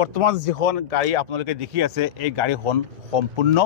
বৰ্তমান যিখন গাড়ী আপোনালোকে দেখি আছে এই গাড়ীখন সম্পূৰ্ণ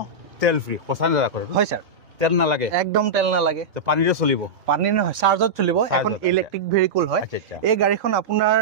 তেল ফ্ৰী সঁচা না কৰে হয় স্যাৰ তেল নালাগে একদম তেল নালাগে তো পানীৰে চলিব পানী নহয় চাৰ্জত চলিব এখন ইলেক্ট্ৰিক ভেহিকল হয় এই গাড়ীখন আপোনাৰ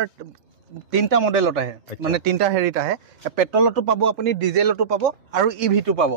তিনটা মডেলত আহে মানে তিনটা হেৰিত আহে পেট্ৰলতো পাব আপুনি ডিজেলতো পাব আৰু ইভিটো পাব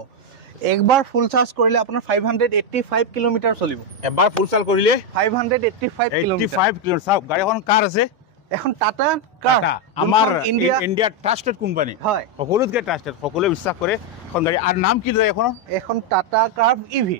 একবাৰ ফুল চাৰ্জ কৰিলে আপোনাৰ 585 কিলোমিটাৰ চলিব এবাৰ ফুল চাৰ্জ কৰিলে 585 কিলোমিটাৰ চাওক গাড়ীখন কাৰ আছে এখন টাটা কাৰ আমাৰ ইণ্ডিয়া ট্ৰাষ্টেড কোম্পানী হয় সকলোতকৈ ট্ৰাষ্টেড সকলোৱে বিশ্বাস কৰে এখন গাড়ী আৰু নাম কি যায় এখন টাটা কাৰ্ভ ইভি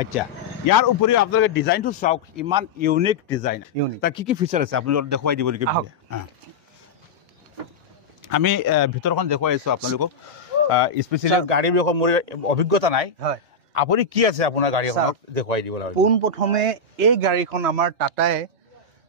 আচ্ছা ইয়াৰ উপৰিও আপোনালোকে ডিজাইনটো চাওক ইমান ইউনিক ডিজাইন তাৰ কি কি ফিচাৰ আছে আপোনালোকক দেখুৱাই দিব নেকি আমি ভিতৰখন দেখুৱাই আছোঁ আপোনালোকক স্পেচিয়েলি গাড়ীৰ বিষয়ে মোৰ অভিজ্ঞতা নাই হয় আপুনি কি আছে আপোনাৰ গাড়ীখনক দেখুৱাই দিব লাগে পোনপ্ৰথমে এই গাড়ীখন আমাৰ টাটাই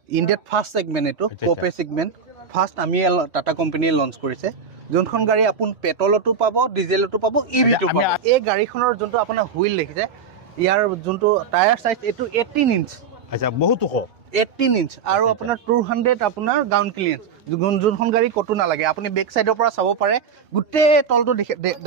ইণ্ডিয়াত ফাৰ্ষ্ট ছেগমেণ্ট এইটো কোপে ছেগমেণ্ট ফাৰ্ষ্ট আমি টাটা কোম্পানীয়ে লঞ্চ কৰিছে যোনখন গাড়ী আপুনি পেট্ৰলতো পাব ডিজেলতো পাব ইভিটো পাব এই গাড়ীখনৰ যোনটো আপোনাৰ হুইল দেখিছে ইয়াৰ যোনটো টায়াৰ সাইজ এইটো 18 ইঞ্চ আচ্ছা বহুত ওখ 18 ইঞ্চ আৰু আপোনাৰ 200 আপোনাৰ গ্ৰাউণ্ড ক্লিয়াৰেন্স যোনখন গাড়ী কতো নালাগে আপুনি বেক সাইডৰ পৰা চাব পাৰে গোটেই তলটো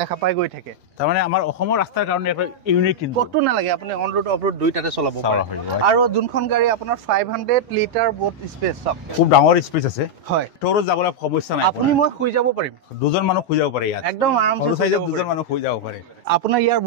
দেখা পাই গৈ থাকে তাৰমানে আমাৰ অসমৰ ৰাস্তাৰ কাৰণে এটা ইউনিক কিন্তু কতো নালাগে আপুনি অন ৰোড অফ ৰোড দুইটাতে চলাব পাৰে আৰু যোনখন গাড়ী আপোনাৰ 500 লিটাৰ বোট স্পেচ খুব ডাঙৰ স্পেচ আছে হয় টৰত যাবলৈ সমস্যা নাই আপুনি মই শুই যাব পাৰিম দুজন মানুহ শুই যাব পাৰে ইয়াত একদম আৰামছে সাইজত দুজন মানুহ শুই যাব পাৰে আপোনাৰ ইয়াৰ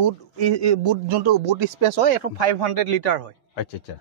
বুট যোনটো বুট স্পেচ হয় এইটো 500 লিটাৰ হয় আচ্ছা আচ্ছা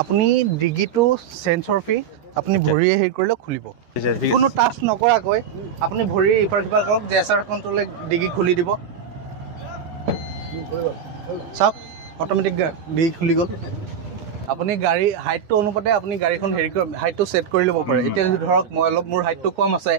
আপুনি ডিগিটো সেন্সৰ ফ্ৰী আপুনি ভৰিয়ে হেৰি কৰিলে খুলিব কোনো টাচ নকৰাকৈ আপুনি ভৰিয়ে ইফাৰ সিফাৰ কৰক জেছাৰ কণ্ট্ৰলে ডিগি খুলি দিব চাওক অট'মেটিক ডিগি খুলি গ'ল আপুনি গাড়ী হাইটটো অনুপাতে আপুনি গাড়ীখন হেৰি হাইটটো ছেট কৰি ল'ব পাৰে এতিয়া ধৰক মই অলপ মোৰ হাইটটো কম আছে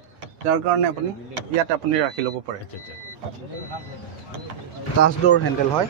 যাৰ কাৰণে আপুনি ইয়াত আপুনি ৰাখি ল'ব পাৰে টাচ ডোৰ হেণ্ডেল হয়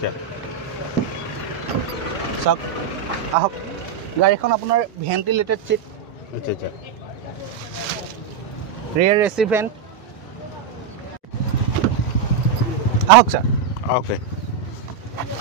চাওক আহক গাড়ীখন আপোনাৰ ভেণ্টিলেটেড চিট আচ্ছা আচ্ছা ৰিয়াৰ এচি ভেণ্ট আহক ছাৰ ওকে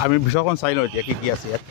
আমি ভিতৰখন চাই লওঁ এতিয়া কি আছে ইয়াত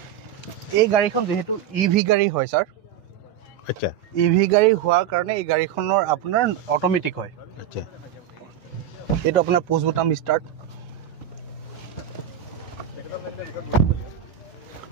এই গাড়ীখন যেহেতু ইভি গাড়ী হয় ছাৰ আচ্ছা ইভি গাড়ী হোৱাৰ কাৰণে এই গাড়ীখনৰ আপোনাৰ অট'মেটিক হয় আচ্ছা এইটো আপোনাৰ পুছ বুটাম ষ্টাৰ্ট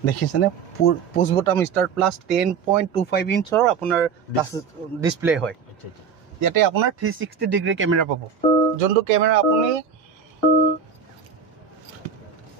দেখিছেনে পুছ বুটাম ষ্টাৰ্ট প্লাছ 10.25 ইঞ্চৰ আপোনাৰ ডিছপ্লে হয় ইয়াতে আপোনাৰ 360 ডিগ্ৰী কেমেৰা পাব যোনটো কেমেৰা আপুনি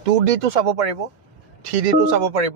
2D টো চাব পাৰিব 3D টো চাব পাৰিব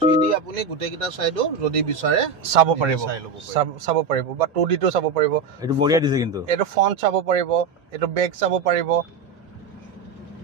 3D আপুনি গোটেইকেইটা চাইডো যদি বিচাৰে চাব পাৰিব বা 2D টো চাব পাৰিব এইটো বঢ়িয়া দিছে কিন্তু এইটো ফ্ৰণ্ট চাব পাৰিব এইটো বেক চাব পাৰিব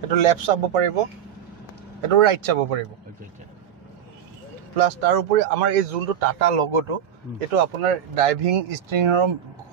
এইটো লেফ্ট চাব পাৰিব এইটো ৰাইট চাব পাৰিব প্লাছ তাৰ উপৰি আমাৰ এই যোনটো টাটা লগোটো এইটো আপোনাৰ ড্ৰাইভিং ষ্টিয়াৰিঙৰ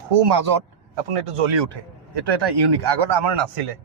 সু মাজত আপুনি এইটো জ্বলি উঠে এইটো এটা ইউনিক আগত আমাৰ নাছিলে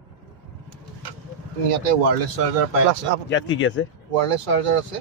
ইয়াতে ওয়্যাৰলেছ চাৰ্জাৰ পাই আছে ইয়াত কি আছে ওয়্যাৰলেছ চাৰ্জাৰ আছে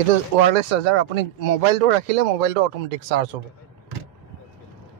এইটো ওয়্যাৰলেছ চাৰ্জাৰ আপুনি মোবাইলটো ৰাখিলে মোবাইলটো অট'মেটিক চাৰ্জ হ'ব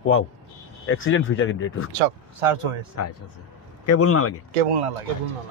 ওয়াও এক্সিলেন্ট ফিচাৰ কিন্তু এইটো চক চাৰ্জ হৈ আছে কেবল নালাগে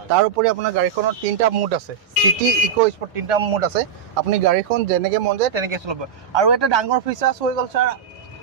তাৰ উপৰি আপোনাৰ গাড়ীখনৰ তিনটা মুড আছে সিটি ইকো স্পৰ্ট তিনটা মুড আছে আপুনি গাড়ীখন যেনেকে মন যায় তেনেকে চলাব আৰু এটা ডাঙৰ ফিচাৰ্ছ হৈ গ'ল ছাৰ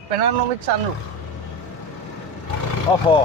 পেনাৰমিক সানৰুফ ওহো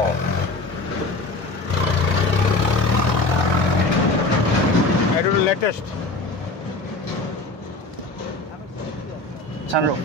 এইটো লেটেষ্ট সানৰুফ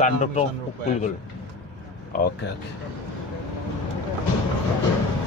সানৰুফটো খুলি গ'ল ওকে ওকে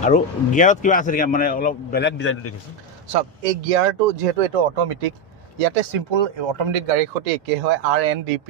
আৰু গিয়াৰত কিবা আছে নেকি মানে অলপ বেলেগ ডিজাইনটো দেখিছোঁ চাওক এই গিয়াৰটো যিহেতু এইটো অট'মেটিক ইয়াতে চিম্পল অট'মেটিক গাড়ীৰ সৈতে একে হয় RNDP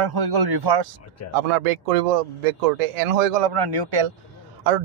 R হৈ গ'ল ৰিভাৰ্ছ আপোনাৰ ব্ৰেক কৰোঁতে N হৈ গ'ল আপোনাৰ নিউট্ৰেল আৰু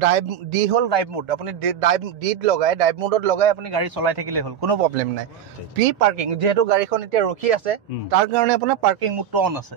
ডি হ'ল ড্ৰাইভ মোড আপুনি ড্ৰাইভ মোডত লগাই আপুনি গাড়ী চলাই থাকিলে হ'ল কোনো প্ৰব্লেম নাই পি পাৰ্কিং যিহেতু গাড়ীখন এতিয়া ৰখি আছে তাৰ কাৰণে আপোনাৰ পাৰ্কিং মোডটো অন আছে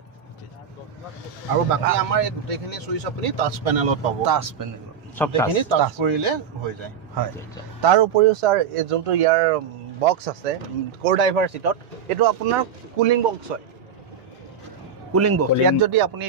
আৰু বাকী আমাৰ এই গোটেইখিনি চুইচ আপুনি টাচ পেনেলত পাব টাচ পেনেল সবখিনি টাচ কৰিলে হৈ যায় হয় তাৰ উপৰিও স্যাৰ এই যোনটো ইয়াৰ বক্স আছে কোৰ ড্ৰাইভাৰ সিটত এইটো আপোনাৰ কুলিং বক্স হয় কুলিং বক্স ইয়াত যদি আপুনি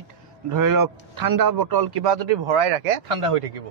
ধৰি লওক ঠাণ্ডা বটল কিবা যদি ভৰাই ৰাখে ঠাণ্ডা হৈ থাকিব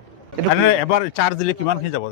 এনে এবাৰ চাৰ্জ দিলে কিমানখিনি যাব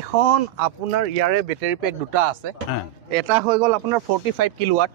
এখন আপোনাৰ ইয়াৰে বেটাৰী পেক দুটা আছে এটা হৈ গ'ল আপোনাৰ 45 কিলোৱাট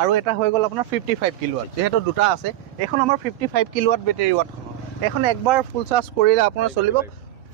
আৰু এটা হৈ গ'ল আপোনাৰ 55 কিলোৱাট যেহেতু দুটা আছে এখন আমাৰ 55 কিলোৱাট বেটাৰী ওৱাটখন এখন একবাৰ ফুল চাৰ্জ কৰিলে আপোনাৰ চলিব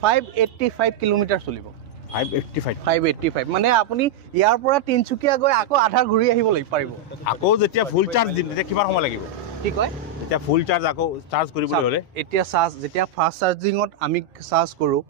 585 কিলোমিটাৰ চলিব 585 মানে আপুনি ইয়াৰ পৰা তিনচুকীয়া গৈ আকৌ আধা ঘূৰি আহিব পাৰিব আকৌ যেতিয়া ফুল চাৰ্জ দিম তেতিয়া কিমান সময় লাগিব কি কয় যেতিয়া ফুল চাৰ্জ আকৌ চাৰ্জ কৰিবলৈ হ'লে এতিয়া যেতিয়া ফাষ্ট চাৰ্জিঙত আমি চাৰ্জ কৰোঁ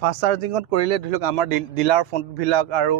ফাষ্ট চাৰ্জিঙত কৰিলে ধৰি লওক আমাৰ ডিলাৰ ফোনবিলাক আৰু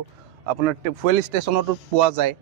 আপোনাৰ ফুয়েল ষ্টেচনতো পোৱা যায়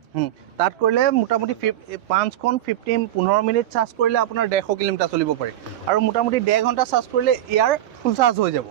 তাত কৰিলে মোটামুটি 15 মিনিট চাৰ্জ কৰিলে আপোনাৰ 150 কিলোমিটাৰ চলিব পাৰে আৰু মোটামুটি 1.5 ঘণ্টা চাৰ্জ কৰিলে ইয়াৰ ফুল চাৰ্জ হৈ যাব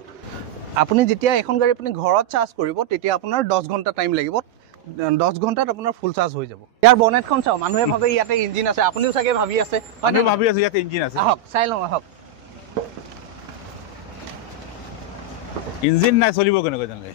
আপুনি যেতিয়া এখন গাড়ী আপুনি ঘৰত চাৰ্জ কৰিব তেতিয়া আপোনাৰ 10 ঘণ্টা টাইম লাগিব 10 ঘণ্টাত আপোনাৰ ফুল চাৰ্জ হৈ যাব ইয়াৰ বনেটখন চাওক মানুহে ভাবে ইয়াতে ইঞ্জিন আছে আপুনিও চাগে ভাবি আছে আমি ভাবি আছো ইয়াতে ইঞ্জিন আছে আহক চাই লওঁ আহক ইঞ্জিন নাই চলিব কেনেকৈ জানে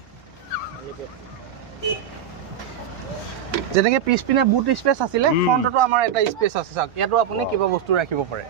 যেনেকৈ পিছপিনে বুট স্পেচ আছিলে ফ্ৰণ্টতো আমাৰ এটা স্পেচ আছে চাওক ইয়াতো আপুনি কিবা বস্তু ৰাখিব পাৰে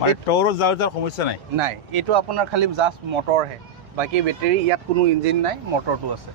মানে টৰত যাওঁতে সমস্যা নাই নাই এইটো আপোনাৰ খালি জাষ্ট মটৰহে বাকী বেটাৰী ইয়াত কোনো ইঞ্জিন নাই মটৰটো আছে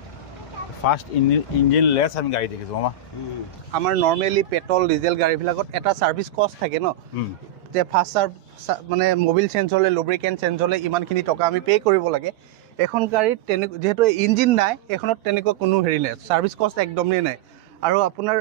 ফাষ্ট ইঞ্জিন লেছ আমি গাড়ী দেখিছোঁ আমাৰ নৰ্মেলি পেট্ৰল ডিজেল গাড়ীবিলাকত এটা ছাৰ্ভিচ কষ্ট থাকে ন যে ফাষ্ট মানে মবিল চেঞ্জ হ'লে লুব্ৰিকেণ্ট চেঞ্জ হ'লে ইমানখিনি টকা আমি পে' কৰিব লাগে এখন গাড়ীত যিহেতু ইঞ্জিন নাই এইখনত তেনেকুৱা কোনো হেৰি নাই ছাৰ্ভিচ কষ্ট একদমেই নাই আৰু আপোনাৰ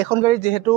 এইখন গাড়ীত যিহেতু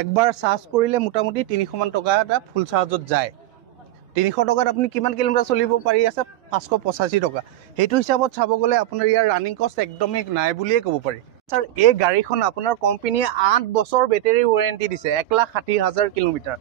একবাৰ চাৰ্জ কৰিলে মোটামুটি 300 মান টকা এটা ফুল চাৰ্জত যায় 300 টকাত আপুনি কিমান কিলোমিটাৰ চলিব পাৰি আছে 585 টকা সেইটো হিচাপত চাব গ'লে আপোনাৰ ইয়াৰ ৰানিং কষ্ট একদমেই নাই বুলিয়ে ক'ব পাৰি ছাৰ এই গাড়ীখন আপোনাৰ কোম্পানীয়ে 8 বছৰ বেটেৰী ৱাৰেণ্টি দিছে 1,60,000 কিলোমিটাৰ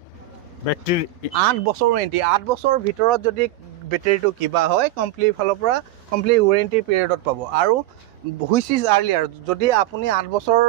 বেটেৰী 8 বছৰ ৱাৰেণ্টি 8 বছৰৰ ভিতৰত যদি বেটেৰীটো কিবা হয় কোম্পানীৰ ফালৰ পৰা কোম্পানী ৱাৰেণ্টি পিৰিয়ডত পাব আৰু হুইচ ইজ আৰ্লিয়াৰ যদি আপুনি 8 বছৰৰ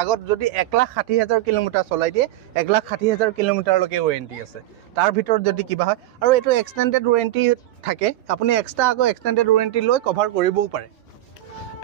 আগত যদি 1,60,000 কিলোমিটাৰ চলাই দিয়ে 1,60,000 কিলোমিটাৰলৈকে ৱাৰেণ্টি আছে তাৰ ভিতৰত যদি কিবা হয় আৰু এইটো এক্সটেণ্ডেড ৱাৰেণ্টি থাকে আপুনি এক্সট্ৰা আকৌ এক্সটেণ্ডেড ৱাৰেণ্টি লৈ কভাৰ কৰিবও পাৰে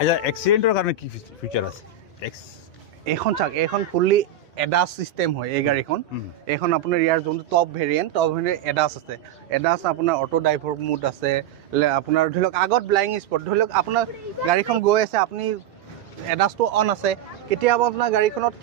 আচ্ছা এক্সিডেণ্টৰ কাৰণে কি ফিচাৰ আছে এইখন চাওক এইখন ফুল্লি এডাছ চিষ্টেম হয় এই গাড়ীখন এইখন আপোনাৰ ইয়াৰ যোনটো টপ ভেৰিয়েণ্ট এডাছ আছে এডাছ আপোনাৰ অটো ড্ৰাইভৰ মুড আছে আপোনাৰ ধৰি লওক আগত ব্লাইং স্পট ধৰি লওক আপোনাৰ গাড়ীখন গৈ আছে আপুনি এডাছটো অন আছে কেতিয়াবা আপোনাৰ গাড়ীখনত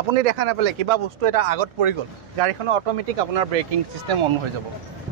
আপুনি দেখা নাপালে কিবা বস্তু এটা আগত পৰি গ'ল গাড়ীখনৰ অট'মেটিক আপোনাৰ ব্ৰেকিং চিষ্টেম অন হৈ যাব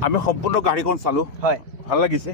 আমি সম্পূৰ্ণ গাড়ীখন চালোঁ হয় ভাল লাগিছে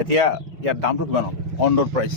এতিয়া ইয়াৰ দামটো কিমান অন ৰোড প্ৰাইচ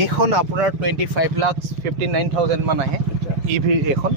এইখন আপোনাৰ 25,59,000 মান আহে ইভি এখন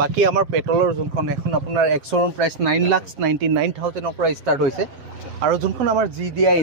বাকী আমাৰ পেট্ৰলৰ যোনখন এখন আপোনাৰ এক্সৰুম প্ৰাইচ 9,99,000 পৰা ষ্টাৰ্ট হৈছে আৰু যোনখন আমাৰ GDI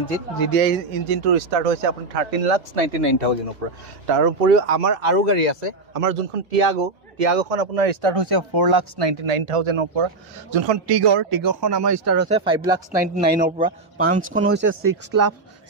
ইঞ্জিনটোৰ ষ্টাৰ্ট হৈছে আপোনাৰ 13,99,000 পৰা তাৰ উপৰিও আমাৰ আৰু গাড়ী আছে আমাৰ যোনখন টিয়াগোখন আপোনাৰ ষ্টাৰ্ট হৈছে 4,99,000 পৰা যোনখন টিগৰখন আমাৰ ষ্টাৰ্ট হৈছে 5,99,000 পৰা পাঞ্চখন হৈছে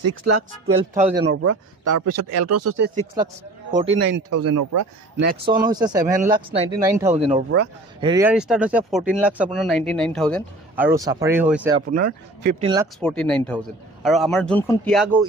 6,12,000 পৰা তাৰপিছত এল্টছ হৈছে 6,49,000 পৰা নেক্সন হৈছে 7,99,000 পৰা হেৰিয়াৰ ষ্টাৰ্ট হৈছে 14,00,000 আপোনাৰ 99,000 আৰু চাফাৰী হৈছে আপোনাৰ 15,49,000 আৰু আমাৰ যোনখন টিয়াগো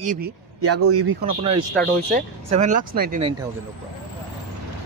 ইভিখন আপোনাৰ ষ্টাৰ্ট হৈছে 7,99,000 পৰা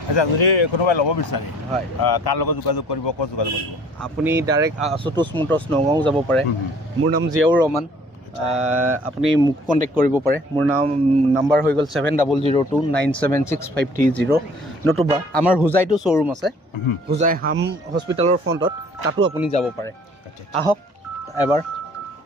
আচ্ছা যদি কোনোবাই ল'ব বিচাৰে হয় কাৰ লগত যোগাযোগ কৰিব ক'ত যোগাযোগ কৰিব আপুনি ডাইৰেক্ট আশুতোষ মোটৰ্ছ নগাঁও যাব পাৰে মোৰ নাম জিয়াউৰ ৰহমান আপুনি মোক কণ্টেক্ট কৰিব পাৰে মোৰ নাম্বাৰ হৈ গ'ল 7002976530 নতুবা আমাৰ হোজাইটো শ্ব'ৰুম আছে হোজাই হাম হস্পিটেলৰ ফ্ৰণ্টত তাতো আপুনি যাব পাৰে আহক এবাৰ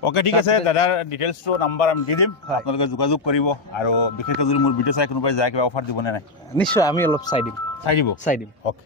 অ'কে ঠিক আছে দাদাৰ ডিটেইলছটো নাম্বাৰ আমি দি দিম আপোনালোকে যোগাযোগ কৰিব আৰু বিশেষকৈ যদি মোৰ ভিডিঅ' চাই কোনোবাই যায় কিবা অফাৰ দিবনে নাই নিশ্চয় আমি অলপ চাই দিব চাই দিব চাই দিম অ'কে